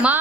மா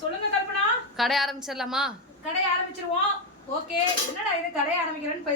சொல்லுங்க கல்பனா. கடை ஆரம்பிச்சிடலாமா? கடை ஆரம்பிச்சிருவோம். ஓகே, என்னடா இது கடை ஆரம்பிக்கிறேன்னு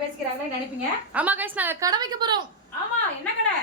பேசிக்கிறாங்களே நினைப்பீங்க. ஆமா கைஸ், நாங்க கடை வைக்க போறோம். ஆமா, என்ன கடை?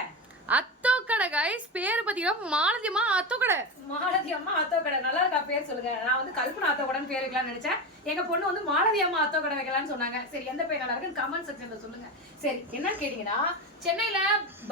அத்தோ கடை கைஸ். பேரு பாத்தீங்கன்னா மாலதியம்மா அத்தோ கடை. மாலதி அம்மா அத்தோ கடை. நல்லா இருக்கா பேர்? சொல்லுங்க. நான் வந்து கல்பனா அத்தோ கடைன்னு பேர் வைக்கலாம்னு நினைச்சேன். எங்க பொண்ணு வந்து மாலதி அம்மா அத்தோ கடை வைக்கலாம்னு சொன்னாங்க. சரி, எந்த பேர் நல்லா இருக்குன்னு கமெண்ட் செக்ஷன்ல சொல்லுங்க. சரி, என்னன்னு கேட்டீங்கன்னா, சென்னையில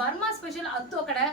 பர்மா ஸ்பெஷல் அத்தோ கடை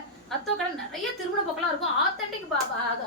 நிறைய திருமண பக்கம் இருக்கும். ஆத்தென்டிக்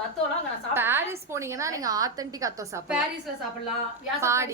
அத்தோலாம் நான் சாப்பிட்டேன். பாரிஸ் போனீங்கன்னா நீங்க ஆத்தென்டிக் அத்தோ சாப்பிடலாம். பாரிஸ்ல சாப்பிடலாம்,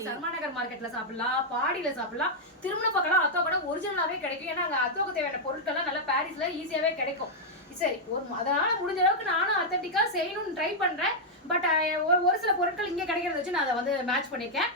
சர்மாநகர் மார்க்கெட்ல சாப்பிடலாம், பாடியில சாப்பிடலாம். திருமண பக்கம் அத்தோ கடை ஒரிஜினலாவே கிடைக்கும். ஏன்னா அங்க அத்தோக்கு தேவையான பொருட்கள்லாம் நல்லா பாரிஸ்ல ஈஸியாவே கிடைக்கும். சரி, அதனால முடிஞ்ச அளவுக்கு நானும் அத்தென்டிக்கா செய்யணும்னு ட்ரை பண்றேன். பட் ஒரு சில பொருட்கள் இங்கே கிடைக்கிறத வச்சு நான் அதை வந்து மேட்ச் பண்ணியிருக்கேன்.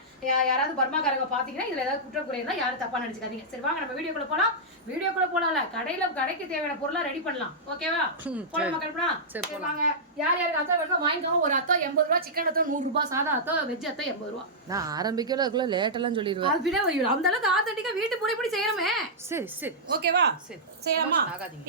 யாராவது பர்மாக்காரங்க பார்த்தீங்கன்னா இதில் ஏதாவது குற்றக்குறை இருந்தால் யாரும் தப்பா நினைச்சுக்காதீங்க. சரி, வாங்க நம்ம வீடியோக்குள்ள போகலாம். கடைக்கு தேவையான பொருளா ரெடி பண்ணலாம். ஓகேவா? போலாம் கல்பனா. சரி, வாங்க. யார் யாருக்கு அத்தோ வேணுமோ வாங்கிக்கோங்க. ஒரு அத்தோ 80 ரூபா, சிக்கன் அத்தோ 100 ரூபாய், சாதா அத்தோ, வெஜ் அத்தோ 80 ரூபா. நான் ஆரம்பிக்கல அதுக்குள்ள லேட் எல்லாம் சொல்லிடுவேன். அந்த அளவுக்கு ஆத்தென்டிக்கா வீட்டு முறைப்படி செய்யறமே. சரி சரி, ஓகேவா? சரி, செய்யலாமா?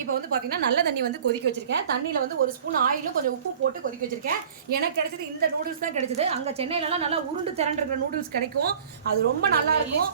இப்போ வந்து பாத்தீங்கன்னா நல்ல தண்ணி வந்து கொதிக்க வச்சிருக்கேன். தண்ணியில வந்து ஒரு ஸ்பூன் ஆயிலும் கொஞ்சம் உப்பு போட்டு கொதிக்க வச்சிருக்கேன். எனக்கு கிடைச்சது இந்த நூடுல்ஸ் தான் கிடைச்சது. அங்க சென்னையிலலாம் நல்லா உருண்டு திரண்டிருக்கிற நூடுல்ஸ் கிடைக்கும். அது ரொம்ப நல்லா இருக்கும்.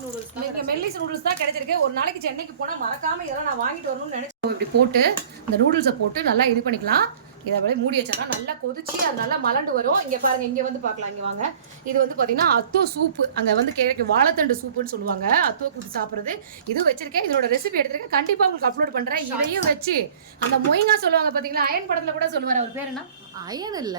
மெல்லிஸ் நூடுல்ஸ் தான் கிடைச்சிருக்கு. ஒரு நாளைக்கு சென்னைக்கு போனா மறக்காம இதெல்லாம் நான் வாங்கிட்டு வரணும்னு நினைச்சேன். இப்படி போட்டு இந்த நூடுல்ஸை போட்டு நல்லா இது பண்ணிக்கலாம். இதை அப்படியே மூடி வச்சா நல்லா கொதிச்சு அது நல்லா மலண்டு வரும். இங்கே பாருங்க, இங்கே வந்து பார்க்கலாம். இங்கே வாங்க. இது வந்து பார்த்தீங்கன்னா அத்தோ சூப்பு. அங்கே வந்து கிடைக்கும் வாழைத்தண்டு சூப்புன்னு சொல்லுவாங்க. அத்தோ கூட்டு சாப்பிட்றது. இது வச்சிருக்கேன். இதோட ரெசிபி எடுத்திருக்கேன். கண்டிப்பாக உங்களுக்கு அப்லோட் பண்ணுறேன். இதையும் வச்சு அந்த மொய்ங்கா சொல்லுவாங்க பார்த்தீங்களா, அயன் படத்தில் கூட சொல்லுவார். அவர் பேர் என்ன? அயன் இல்ல,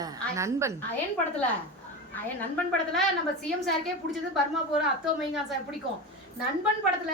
நண்பன். அயன் படத்துல நண்பன் படத்துல நம்ம சிஎம் சாருக்கே பிடிச்சது பர்மா போற அத்தோ மொய்ங்கா சார் பிடிக்கும். நண்பன் படத்துல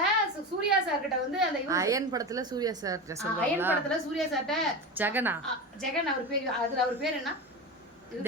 சூர்யா சார் கிட்ட வந்து அந்த அயன் படத்துல சூர்யா சார், அயன் படத்துல சூர்யா சார்ட்ட ஜெகன் அவர் பேர். அதுல அவர் பேர் என்ன?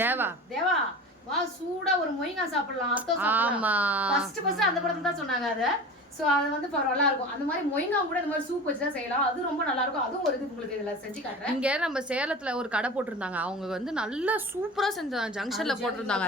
தேவா. வா, சூடா ஒரு மொய்ங்கா சாப்பிடலாம், அத்தோ சாப்பிடலாம். ஃபர்ஸ்ட் அந்த படத்துல தான் சொன்னாங்க அதை. ஸோ அது வந்து நல்லா இருக்கும். அந்த மாதிரி மொய்ங்கா கூட இந்த மாதிரி சூப் வச்சு தான் செய்யலாம். அது ரொம்ப நல்லா இருக்கும். அதுவும் ஒரு இது உங்களுக்கு இதில் செஞ்சு காட்டுறேன். இங்கே நம்ம சேலத்துல ஒரு கடை போட்டிருந்தாங்க. அவங்க வந்து நல்லா சூப்பரா செஞ்சாங்க. ஜங்ஷன்ல போட்டிருந்தாங்க.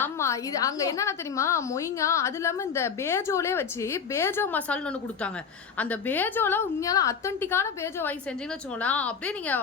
ஆமா, இது அங்க என்னன்னா தெரியுமா, மொய்ங்கா அது இல்லாம இந்த பேஜோலே வச்சு பேஜோ மசால்னு ஒன்று கொடுத்தாங்க. அந்த பேஜோலாம் உண்மையால அத்தன்டிக்கான பேஜோ வாங்கி செஞ்சீங்கன்னு வச்சுக்கோங்களேன், அப்படியே நீங்க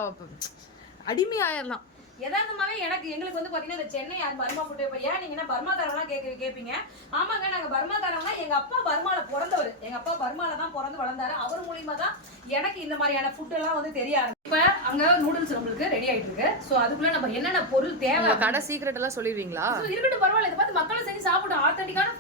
அடிமை ஆயிடலாம். யதார்த்தமாவே எங்களுக்கு வந்து பாத்தீங்கன்னா இந்த சென்னை பர்மா ஃபுட்டு. இப்போ ஏன் நீங்க என்ன பர்மாக்காரங்களாம் கேட்பீங்க. ஆமாங்க, நாங்க பர்மாக்காரங்க. எங்க அப்பா பர்மால பிறந்தவர். எங்க அப்பா பர்மால தான் பிறந்து வளர்ந்தாரு. அவர் மூலியமா தான் எனக்கு இந்த மாதிரியான ஃபுட் எல்லாம் வந்து தெரியாது. இப்ப அங்க நூடுல்ஸ் உங்களுக்கு ரெடி ஆயிட்டு இருக்கு. சோ அதுக்குள்ள நம்ம என்னென்ன பொருள் தேவை, கடை சீக்ரெட் எல்லாம் சொல்லிடுவீங்களா? இருக்கட்டும், பரவாயில்ல. இதை பார்த்து மக்களும் செஞ்சு சாப்பிடும். ஆத்தென்டிக்கான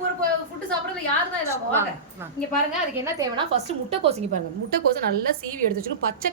ஃபுட்டு சாப்பிடுறது யாரு தான் இதாக வாங்க. இங்க பாருங்க, அதுக்கு என்ன தேவைன்னா ஃபர்ஸ்ட் முட்டைக்கோஸ். இங்க பாருங்க, முட்டைக்கோஸ் நல்லா சீவி எடுத்து வச்சுக்கணும். பச்சை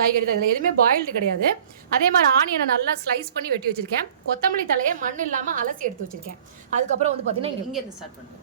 காய்கறி தான். இதுல எதுவுமே பாயில்டு கிடையாது. அதே மாதிரி ஆனியனை நல்லா ஸ்லைஸ் பண்ணி வெட்டி வச்சிருக்கேன். கொத்தமல்லி தலையை மண் இல்லாம அலசி எடுத்து வச்சிருக்கேன். அதுக்கப்புறம் வந்து பாத்தீங்கன்னா இங்க இருந்து ஸ்டார்ட் பண்ணுறேன்.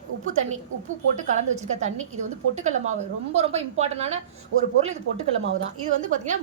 உப்பு போட்டு கலந்து வச்சிருக்க தண்ணி. இது வந்து பொட்டுக்கடலை மாவு. ரொம்ப ரொம்ப இம்பார்ட்டன்டான ஒரு பொருள். இது பொட்டுக்கடலை மாவு தான். இது வந்து பாத்தீங்கன்னா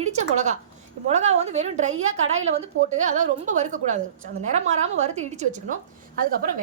இடிச்ச மிளகா வந்து வெறும் ட்ரையா கடாயில வந்து போட்டு, அதாவது ரொம்ப வறுக்கக்கூடாது, அந்த நிறம் மாறாம வறுத்து இடிச்சு வச்சுக்கணும். அதுக்கப்புறம்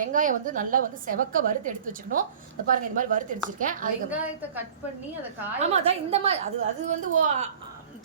வெங்காயம் வந்து நல்லா வந்து செவக்க வறுத்து எடுத்து வச்சுக்கணும். அதை பாருங்க, இந்த மாதிரி வறுத்து எடுத்துருக்கேன். வெங்காயத்தை கட் பண்ணி அதை ஆமா தான் இந்த மாதிரி அது வந்து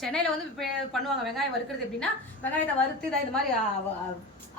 சென்னையில் வந்து பண்ணுவாங்க. வெங்காயம் வறுக்கிறது எப்படின்னா, வெங்காயத்தை வறுத்து தான் இந்த மாதிரி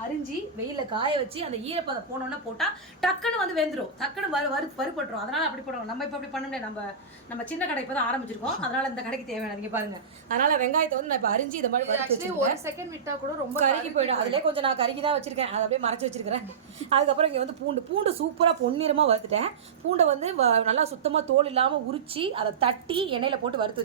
அரிஞ்சு வெயிலில் காய வச்சு அந்த ஈரப்பதம் போனோன்னா போட்டால் டக்குன்னு வந்து வெந்துடும், டக்குன்னு வறுப்பட்டுரும். அதனால அப்படி போடுவோம். நம்ம இப்போ அப்படி பண்ண முடியாது. நம்ம சின்ன கடை இப்போ தான் ஆரம்பிச்சிருக்கோம். அதனால இந்த கடைக்கு தேவையான நீங்க பாருங்க. அதனால வெங்காயத்தை வந்து நான் இப்போ அரிஞ்சு இந்த மாதிரி வறுத்து வச்சு ஒரு செகண்ட் விட்டா கூட ரொம்ப கருகி போயிடும். அதிலே கொஞ்சம் நான் கருகி தான் வச்சிருக்கேன். அதை அப்படியே மறைச்சு வச்சிருக்கிறேன். அதுக்கப்புறம் இங்கே வந்து பூண்டு சூப்பராக பொன்னிறமாக வறுத்துட்டேன். பூண்டை வந்து நல்லா சுத்தமாக தோல் இல்லாமல் உரிச்சு அதை தட்டி எண்ணெயில் போட்டு வறுத்து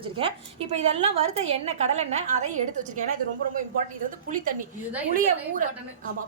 வச்சிருக்கேன். இப்போ இதெல்லாம் வறுத்த எண்ணெய், கடலெண்ணெய், அதையும் எடுத்து வச்சிருக்கேன். ஏன்னா இது ரொம்ப ரொம்ப இம்பார்ட்டன்ட். இது வந்து புளி தண்ணி.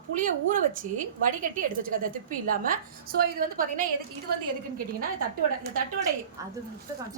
புளியை ஊற வச்சு வடிகட்டி எடுத்து வச்சுக்க, அதை திப்பி இல்லாம. சோ இது வந்து பாத்தீங்கன்னா இது வந்து எதுக்குன்னு கேட்டீங்கன்னா, இந்த தட்டுவடை அது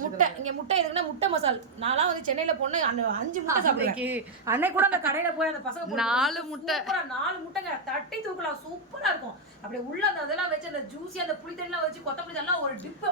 முட்டை. இங்க முட்டை எதுக்குன்னா முட்டை மசால். நான்லாம் வந்து சென்னையில போன 5 முட்டை சாப்பிடுவேன். அன்னைக்கு கூட அந்த கடையில போய் அந்த பசங்க 4 முட்டைங்க தட்டி தூக்கலாம். சூப்பரா இருக்கும். அப்படியே உள்ள அந்த இதெல்லாம் வச்சு அந்த ஜூஸி அந்த புளி தண்ணிலாம் வச்சு கொத்தமல்லி எல்லாம் ஒரு டிப்.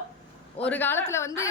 ஒரு காலத்துல வந்து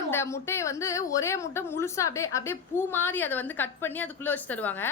இந்த முட்டையை வந்து ஒரே முட்டை முழுசா அப்படியே பூ மாதிரி அதை வந்து கட் பண்ணி அதுக்குள்ள வச்சு தருவாங்க.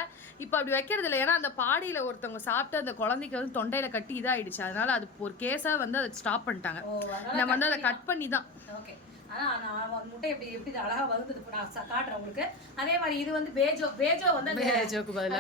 இப்ப அப்படி வைக்கிறது இல்லை. ஏன்னா அந்த பாடியில ஒருத்தவங்க சாப்பிட்டு அந்த குழந்தைக்கு வந்து தொண்டையில கட்டி இதாயிடுச்சு. அதனால அது ஒரு கேஸா வந்து அதை ஸ்டாப் பண்ணிட்டாங்க. நம்ம வந்து அதை கட் பண்ணி தான். ஆனால் நான் முட்டை எப்படி அழகாக வகுந்தது நான் காட்டுறேன் உங்களுக்கு. அதே மாதிரி இது வந்து பேஜோ வந்து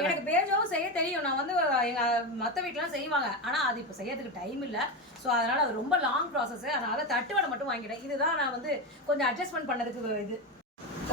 எனக்கு பேஜோவும் செய்ய தெரியும். நான் வந்து எங்கள் மற்ற வீட்டிலாம் செய்வாங்க. ஆனால் அது இப்போ செய்யறதுக்கு டைம் இல்லை. ஸோ அதனால் அது ரொம்ப லாங் ப்ராசஸ். அதனால் தட்டுவடை மட்டும் வாங்கிட்டேன். இதுதான் நான் வந்து கொஞ்சம் அட்ஜஸ்ட்மெண்ட் பண்ணுறதுக்கு இது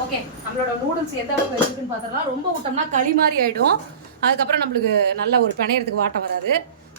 ஓகே, நம்மளோட நூடுல்ஸ் எந்த அளவுக்கு இருக்குன்னு பார்த்துடலாம். ரொம்ப விட்டோம்னா களி மாதிரி ஆகிடும். அதுக்கப்புறம் நம்மளுக்கு நல்ல ஒரு பிணையறதுக்கு வாட்டம் வராது.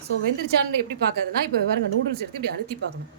ஸோ வெந்துருச்சான்னு எப்படி பார்க்கறதுனா, இப்போ பாருங்க நூடுல்ஸ் எடுத்து இப்படி அழுத்தி பார்க்கணும்.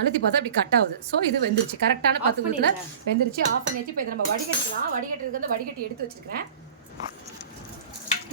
அழுத்தி பார்த்தா இப்படி கட் ஆகுது. ஸோ இது வெந்துருச்சு. கரெக்டான 10 நிமிஷத்தில் வெந்துருச்சு. ஆஃப் பண்ணியாச்சு. இப்போ இதை நம்ம வடிகட்டிக்கலாம். வடிகட்டுறதுக்கு வந்து வடிகட்டி எடுத்து வச்சுருக்கிறேன்.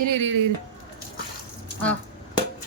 இரு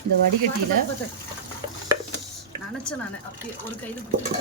இந்த வடிகட்டியில் நினச்சேன் நான் அப்படியே ஒரு கையில் பிடிச்சி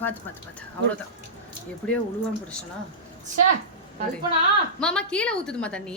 பார்த்து அவ்வளோதான். எப்படியோ உழுவான் பிடிச்சனா மாமா கீழே ஊற்றுதுமா தண்ணி.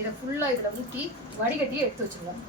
இதை ஃபுல்லாக இதில் ஊற்றி வடிகட்டி எடுத்து வச்சுருவோம்.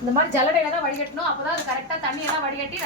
இந்த மாதிரி ஜல்லடையில தான் வடிகட்டணும். அப்போ தான் அது கரெக்டாக தண்ணியெல்லாம் வடிகட்டி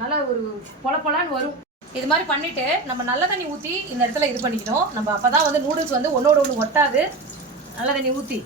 நல்ல ஒரு பொலப்பொலான்னு வரும். இது மாதிரி பண்ணிவிட்டு நம்ம நல்ல தண்ணி ஊற்றி இந்த இடத்துல இது பண்ணிக்கணும். நம்ம அப்போ தான் வந்து நூடுல்ஸ் வந்து ஒன்றோட ஒன்று ஒட்டாது. நல்ல தண்ணி ஊற்றி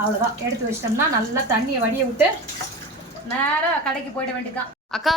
அவ்வளோதான் எடுத்து வச்சிட்டோம்னா நல்லா தண்ணியை வடிய விட்டு நேராக கடைக்கு போயிட வேண்டியதுதான். அக்கா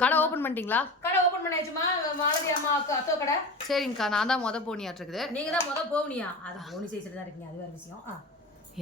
கடை ஓப்பன் பண்ணிட்டீங்களா? கடை ஓப்பன் பண்ணியாச்சுமா. மாலதி அம்மா அத்தோ கடை. சரிங்கக்கா, நான் தான் போனியாட்டிருக்குது. நீங்கள் தான் போனியா? அது போனி சைஸில் தான் இருக்கீங்க. அது வேறு விஷயம்.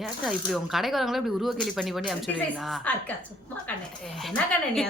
ஏக்கா இப்படி உங்க கடைக்கு வரவங்களே இப்படி உருவ கேலி பண்ணி அனுப்பிச்சுடுவீங்களா? சும்மா கண்ணே, என்ன கண்ணே நீ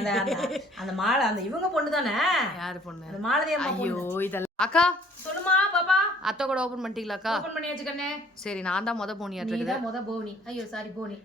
அந்த மாலை அந்த இவங்க பொண்ணு தானே? யாரு பொண்ணு? அந்த மாலதி அம்மா. ஐயோ இதெல்லாம். அக்கா சொல்லுமா பாப்பா. அத்தை கூட ஓப்பன் பண்ணிட்டீங்களாக்கா? ஓப்பன் பண்ணியாச்சு கண்ணே. சரி, நான் தான் போனியாட்டிருக்குது. போனி. ஐயோ சாரி போனி.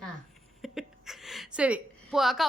சரி அக்கா,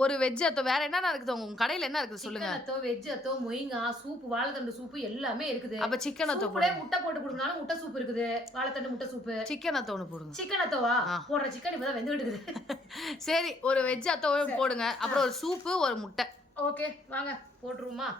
ஒரு வெஜ் அத்தோ வேற என்னென்ன இருக்குது உங்க கடையில? என்ன இருக்குது சொல்லுங்க. அத்தோ, வெஜ் அத்தோ, மொய்ங்கா சூப், வாழைத்தண்டு சூப் எல்லாமே இருக்குது. அப்ப சிக்கன் அத்தோ முட்டை போட்டு கொடுக்கனாலும் முட்டை சூப் இருக்குது. வாழைத்தண்டு முட்டை சூப். சிக்கன் அத்தோ ஒன்று போடுங்க. சிக்கன் அத்தோவா? போடுற சிக்கன் இப்பதான் வெந்துட்டு இருக்குது. சரி, ஒரு வெஜ் அத்தோவும் போடுங்க. அப்புறம் ஒரு சூப்பு, ஒரு முட்டை. ஓகே வாங்க போட்டுருவோமா?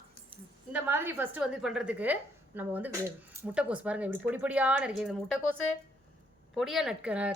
இந்த மாதிரி ஃபர்ஸ்ட் வந்து பண்றதுக்கு நம்ம வந்து முட்டைக்கோஸ் பாருங்க இப்படி பொடி பொடியான இருக்கு. இந்த முட்டைக்கோசு பொடியா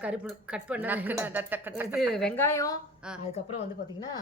கருப்பு கட் பண்ண இது வெங்காயம். அதுக்கப்புறம் வந்து பாத்தீங்கன்னா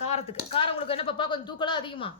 காரத்துக்கு காரம் உங்களுக்கு என்ன பாப்பா? கொஞ்சம் தூக்கலா அதிகமா?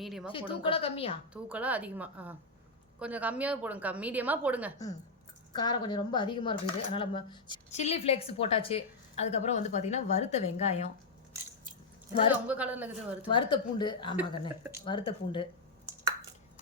மீடியமா. தூக்கலா கம்மியா? தூக்கலா அதிகமா. கொஞ்சம் கம்மியாக போடுங்க. மீடியமா போடுங்க. காரம் கொஞ்சம் ரொம்ப அதிகமா இருக்கும் இது. அதனால நம்ம சில்லி ஃப்ளேக்ஸ் போட்டாச்சு. அதுக்கப்புறம் வந்து பாத்தீங்கன்னா வறுத்த வெங்காயம், உங்க கலர்ல இருக்குது வறுத்த பூண்டு. ஆமா கண்ணு, வறுத்த பூண்டு.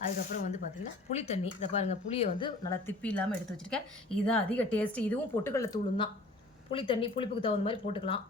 அதுக்கப்புறம் வந்து பார்த்தீங்கன்னா புளி தண்ணி. இதை பாருங்கள், புளியை வந்து நல்லா திப்பி இல்லாமல் எடுத்து வச்சுருக்கேன். இதுதான் அதிக டேஸ்ட்டு. இதுவும் பொட்டுக்கடலை தூளும் தான். புளி தண்ணி புளிப்புக்கு தகுந்த மாதிரி போட்டுக்கலாம்.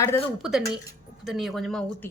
அடுத்தது உப்பு தண்ணி. உப்பு தண்ணியை கொஞ்சமாக ஊற்றி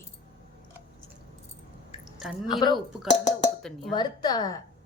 தண்ணியில் உப்பு கலந்து உப்பு தண்ணி வறுத்த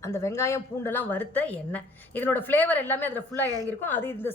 அந்த வெங்காயம் பூண்டெல்லாம் வறுத்த எண்ணெய். இதனோட ஃப்ளேவர் எல்லாமே அதில் ஃபுல்லாக இறங்கியிருக்கும். அது இந்த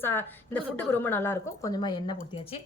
ஃபுட்டுக்கு ரொம்ப நல்லாயிருக்கும். கொஞ்சமாக எண்ணெய் ஊற்றியாச்சு.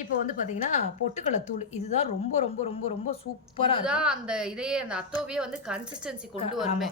இப்போ வந்து பார்த்தீங்கன்னா பொட்டுக்கடலை தூள். இதுதான் ரொம்ப ரொம்ப ரொம்ப ரொம்ப சூப்பராக இருக்கும். அந்த இதையே அந்த அத்தோவையே வந்து கன்சிஸ்டன்சி கொண்டு வரும்.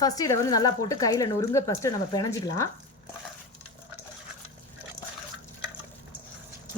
ஃபர்ஸ்ட் இதை வந்து நல்லா போட்டு கையில் நொறுங்க ஃபர்ஸ்ட் நம்ம பிணைஞ்சிக்கலாம்.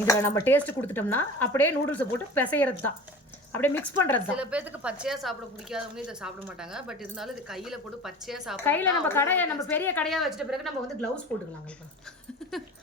இதில் நம்ம டேஸ்ட் கொடுத்துட்டோம்னா அப்படியே நூடுல்ஸை போட்டு பிசைகிறது தான், அப்படியே மிக்ஸ் பண்ணுறது தான். சில பேருக்கு பச்சையா சாப்பிட பிடிக்காதவங்க இதை சாப்பிட மாட்டாங்க. பட் இருந்தாலும் இது கையில போட்டு பச்சையா சாப்பிட. கையில நம்ம பெரிய கடையா வச்சிட்ட பிறகு நம்ம வந்து கிளவுஸ் போட்டுக்கலாம்.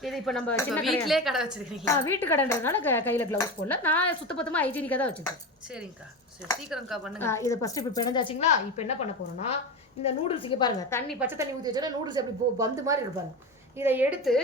இது இப்போ நம்ம சின்ன வீட்லயே கடை வச்சிருக்கீங்க? வீட்டு கடைன்றதுனால கையில கிளவுஸ் போடல. நான் சுத்தபத்தமா ஹைஜீனிக்காக தான் வச்சிருக்கேன். சரிங்கக்கா, சரி சீக்கிரம்க்கா பண்ணுங்க. இதை ஃபர்ஸ்ட் இப்போ பிணைஞ்சாச்சுங்களா? இப்போ என்ன பண்ண போறோம்னா இந்த நூடுல்ஸுக்கு பாருங்க தண்ணி பச்சை தண்ணி ஊற்றி வச்சோன்னா நூடுல்ஸ் எப்படி பந்து மாதிரி இருப்பாங்க. இதை எடுத்து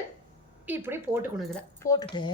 இப்படி போட்டுக்கணும். இதில் போட்டுட்டு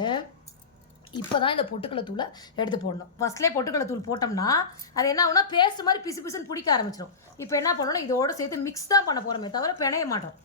இப்போ தான் இந்த பொட்டுக்கடலை தூளை எடுத்து போடணும். ஃபர்ஸ்ட்லேயே பொட்டுக்கடலை தூள் போட்டோம்னா அது என்ன ஆகுனா பேஸ்ட் மாதிரி பிசு பிசுன்னு பிடிக்க ஆரம்பிச்சிடும். இப்போ என்ன பண்ணணும், இதோட சேர்த்து மிக்ஸ் தான் பண்ண போகிறோமே தவிர பிணைய மாட்டோம்.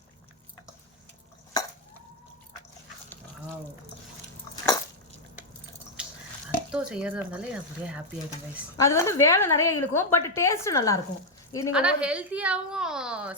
அத்தோ செய்யறதா இருந்தாலே எனக்கு ஒரே ஹாப்பி ஆகிடும் கைஸ். அது வந்து வேலை நிறைய இருக்கும், பட் டேஸ்ட் நல்லா இருக்கும். ஆனா ஹெல்த்தியாவும்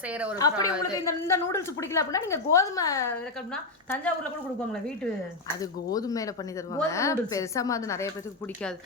செய்யற ஒரு அப்படி உங்களுக்கு இந்த நூடுல்ஸ் பிடிக்கல அப்படின்னா நீங்க கோதுமை இருக்கணும்னா தஞ்சாவூர்ல கூட கொடுப்பாங்களா வீட்டு, அது கோதுமையில பண்ணி தருவாங்க. பெருசாம அது நிறைய பேருக்கு பிடிக்காது.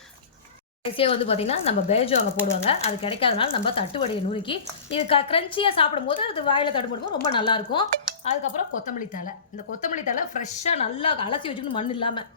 கடைசியா வந்து பாத்தீங்கன்னா நம்ம பேஜோ அங்கே போடுவாங்க. அது கிடைக்காதனால நம்ம தட்டுவடையை நுணுக்கி இது கிரன்ச்சியாக சாப்பிடும் போது அது வாயில தடுமாடும்போது ரொம்ப நல்லா இருக்கும். அதுக்கப்புறம் கொத்தமல்லி தழை. இந்த கொத்தமல்லி தழை ஃப்ரெஷ்ஷாக நல்லா அலசி வச்சுக்கணும், மண் இல்லாமல்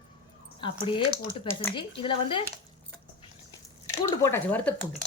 அப்படியே போட்டு பிசைஞ்சு இதில் வந்து பூண்டு போட்டாச்சு, வறுத்த பூண்டு.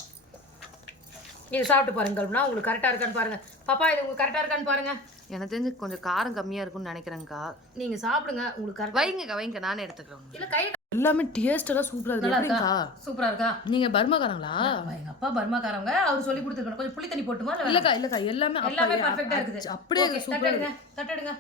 இது சாப்பிட்டு பாருங்கள்னா உங்களுக்கு கரெக்டாக இருக்கான்னு பாருங்கள். பாப்பா இது உங்களுக்கு கரெக்டாக இருக்கான்னு பாருங்கள். எனக்கு தெரிஞ்சு கொஞ்சம் காரம் கம்மியாக இருக்கும்னு நினைக்கிறேங்க்கா. நீங்கள் சாப்பிடுங்க, உங்களுக்கு கரெக்டாக வைங்க நானே எடுத்துக்கிறேன். இல்லை கை எல்லாமே டேஸ்ட் எல்லாம் சூப்பராக இருக்கா? சூப்பராக இருக்கா? நீங்கள் பர்மாக்காரங்களா? எங்கள் அப்பா பர்மாக்காரங்க. அவர் சொல்லி கொடுத்துருக்கணும். கொஞ்சம் புளி தண்ணி போட்டுமா? இல்லைக்கா எல்லாமே பர்ஃபெக்டாக இருக்குது. அப்படியே தட்டெடுங்க தட்டெடுங்க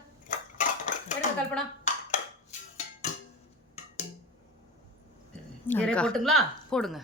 எடுங்க கல்பனா. போட்டுங்களா? போடுங்க.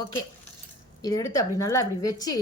ஓகே, இதை எடுத்து அப்படி நல்லா அப்படி வச்சு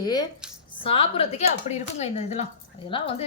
சாப்பிட்றதுக்கே அப்படி இருக்குங்க. இதெல்லாம் வந்து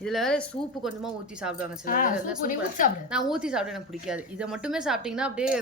இதில் வேற சூப்பு கொஞ்சமாக ஊற்றி சாப்பிடுவாங்க சில பேர். நான் ஊற்றி சாப்பிட எனக்கு பிடிக்காது. இதை மட்டுமே சாப்பிட்டீங்கன்னா அப்படியே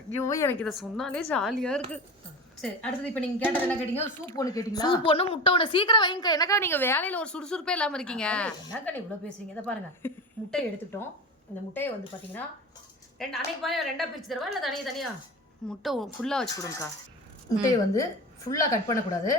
ஐயோ எனக்கு இதை சொன்னாலே ஜாலியாக இருக்குது. சரி அடுத்தது இப்போ நீங்கள் கேட்டது என்ன கேட்டீங்க? சூப் ஒன்று கேட்டிங்களா? சூப் ஒன்று முட்டை ஒன்று சீக்கிரம் வைங்க. எனக்கா நீங்கள் வேலையில் ஒரு சுறுசுறுப்பே இல்லாமல் இருக்கீங்க. என்னக்கா நீ இவ்வளோ பேசுறீங்க? இதை பாருங்க, முட்டையை எடுத்துக்கிட்டோம். இந்த முட்டையை வந்து பார்த்தீங்கன்னா அன்னைக்கு பாருங்க 2ஆக பிரித்து தருவா இல்லை தனியாக? முட்டை ஃபுல்லாக வச்சு கொடுங்கக்கா. முட்டையை வந்து ஃபுல்லாக கட் பண்ணக்கூடாது,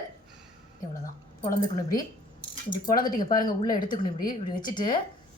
இவ்வளோதான் பொழந்துக்கணும். இப்படி பொழந்துட்டீங்க பாருங்கள், உள்ளே எடுத்துக்கணும். இப்படி வச்சுட்டு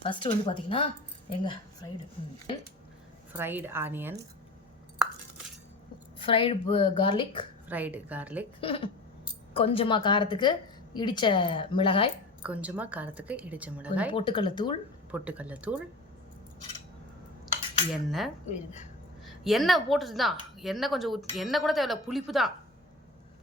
ஃபஸ்ட்டு வந்து பார்த்தீங்கன்னா ஃப்ரைடு ஆனியன், ஃப்ரைடு கார்லிக், கொஞ்சமாக காரத்துக்கு இடித்த மிளகாய், பொட்டுக்கடலை தூள், எண்ணெய் போட்டுட்டு தான். எண்ணெய் கொஞ்சம் எண்ணெய் கூட தேவையில்ல, புளிப்பு தான்.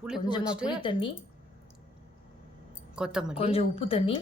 கொஞ்சமாக புளி தண்ணி, கொத்தமல்லி, கொஞ்சம் உப்பு தண்ணி,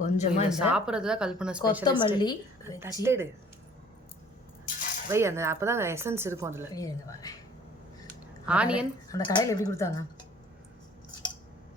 கொஞ்சமாக சாப்பிட்றதுல கல்பனா கொத்தமல்லி தட்டேடு வை. அந்த அப்பதான் அந்த எசன்ஸ் இருக்கும் அதுல. ஆனியன் அந்த கடையில் எப்படி கொடுத்தாங்க?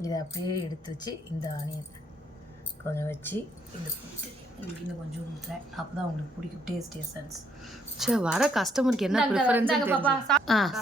இதை அப்படியே எடுத்து வச்சு இந்த ஆனியன் கொஞ்சம் வச்சு இந்த உங்களுக்கு இன்னும் கொஞ்சம் ஊற்றுறேன். அப்போ தான் உங்களுக்கு பிடிக்கும் டேஸ்ட் எசன்ஸ். சரி, வர கஸ்டமருக்கு என்ன ப்ரிஃபரன்ஸ் பாப்பா?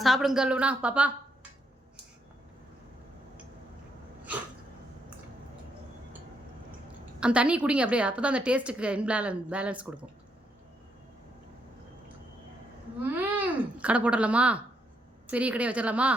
சாப்பிடுங்க லூனா பாப்பா. அந்த தண்ணி குடிங்க அப்படியே, அப்போ தான் அந்த டேஸ்ட்டுக்கு பேலன்ஸ் கொடுக்கும். கடை போட்டுடலாமா? பெரிய கடையை வச்சிடலாமா?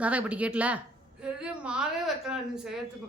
தாதாப்பட்டி கேட்டில் மாவே வைக்கலாம் நீ செய்யறதுக்கு.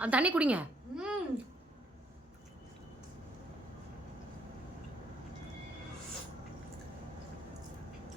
அந்த தண்ணி குடிங்க.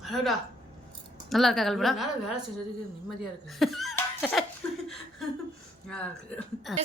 அடடா, நல்லா இருக்கா கல்பனா? வேலை செஞ்சதுக்கு நிம்மதியா இருக்கு.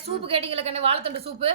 சூப்பு கேட்டீங்களா கண்ணு? வாழைத்தண்டு சூப்பு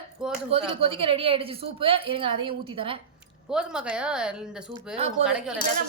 கொதிக்க ரெடி ஆயிடுச்சு. சூப்பு இருங்க, அதையும் ஊற்றி தரேன். போதுமாக்கா இந்த சூப்பு?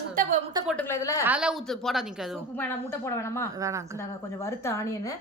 முட்டை போட்டுக்கலாம் இதுல. அதெல்லாம் ஊத்து போடாதீங்க. அது சூப்பு வேணாம், முட்டை போட வேணாமா? வேணாம். கொஞ்சம் வறுத்த ஆனியன்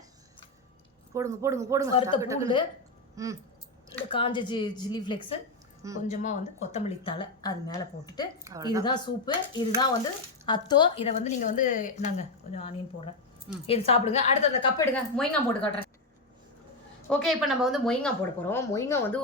போடுங்க. வறுத்த பூண்டு, இந்த காஞ்ச சில்லி ஃப்ளேக்ஸ், கொஞ்சமா வந்து கொத்தமல்லி தழை அது மேலே போட்டுட்டு, இதுதான் சூப்பு. இதுதான் வந்து அத்தோ. இதை வந்து நீங்க வந்து நாங்க கொஞ்சம் ஆனியன் போடுறேன், இது சாப்பிடுங்க. அடுத்து அந்த கப் எடுங்க, மொய்ங்காய் போட்டு காட்டுறேன். ஓகே, இப்போ நம்ம வந்து மொய்ங்காய் போட போகிறோம். மொய்ங்காய் வந்து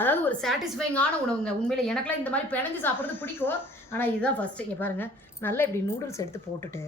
அதாவது ஒரு சாட்டிஸ்ஃபைங்கான உணவுங்க. உண்மையில எனக்குலாம் இந்த மாதிரி பிணைஞ்சு சாப்பிட்றது பிடிக்கும். ஆனால் இதுதான் ஃபஸ்ட்டு. இங்கே பாருங்கள், நல்லா இப்படி நூடுல்ஸ் எடுத்து போட்டுட்டு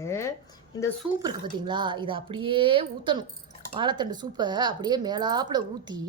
இந்த சூப் இருக்குது பார்த்தீங்களா, இதை அப்படியே ஊற்றணும். வாழைத்தண்டு சூப்பை அப்படியே மேலாப்பில் ஊற்றி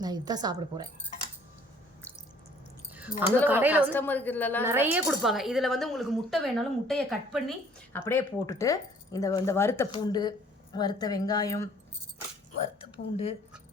நான் இதுதான் சாப்பிட போகிறேன். அங்கே கடையில் வந்து நிறைய கொடுப்பாங்க. இதில் வந்து உங்களுக்கு முட்டை வேணாலும் முட்டையை கட் பண்ணி அப்படியே போட்டுட்டு இந்த வறுத்த பூண்டு, வறுத்த வெங்காயம், வறுத்த பூண்டு,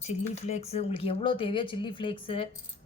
சில்லி ஃப்ளேக்ஸு, உங்களுக்கு எவ்வளோ தேவையோ சில்லி ஃப்ளேக்ஸு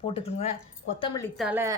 போட்டுக்கோங்க. கொத்தமல்லி தழை,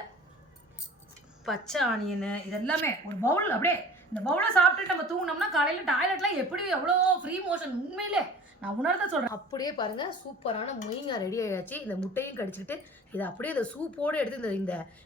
பச்சை ஆனியனு, இதெல்லாமே ஒரு பவுல். அப்படியே இந்த பவுலை சாப்பிட்டுட்டு நம்ம தூங்கினோம்னா காலையில் டாய்லெட்லாம் எப்படி எவ்வளோ ஃப்ரீ மோஷன். உண்மையிலே நான் உணர்ந்த சொல்கிறேன். அப்படியே பாருங்கள், சூப்பரான மொய்ங்காய் ரெடி ஆகிடுச்சு. இந்த முட்டையும் கடிச்சிக்கிட்டு இதை அப்படியே இந்த சூப்போடு எடுத்து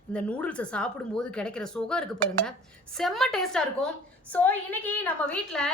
இந்த நூடுல்ஸை சாப்பிடும்போது கிடைக்கிற சுகம் இருக்குது பாருங்கள், செம்ம டேஸ்ட்டாக இருக்கும். ஸோ இன்றைக்கி நம்ம வீட்டில்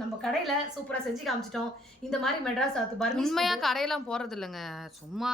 நம்ம கடையில் சூப்பராக செஞ்சு காமிச்சிட்டோம். இந்த மாதிரி மெட்ராஸ் பாருங்க. உண்மையாக கடையெல்லாம் போகிறது இல்லைங்க, சும்மா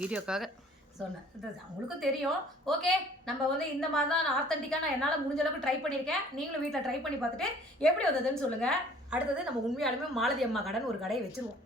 வீடியோக்காக சொன்னேன். உங்களுக்கும் தெரியும். ஓகே, நம்ம வந்து இந்த மாதிரி தான் ஆத்தென்டிக்காக நான் என்னால் முடிஞ்ச அளவுக்கு ட்ரை பண்ணியிருக்கேன். நீங்களும் வீட்டில் ட்ரை பண்ணி பார்த்துட்டு எப்படி வந்ததுன்னு சொல்லுங்கள். அடுத்தது நம்ம உண்மையாலுமே மாலதி அம்மா கடைன்னு ஒரு கடையை வச்சுருவோம்.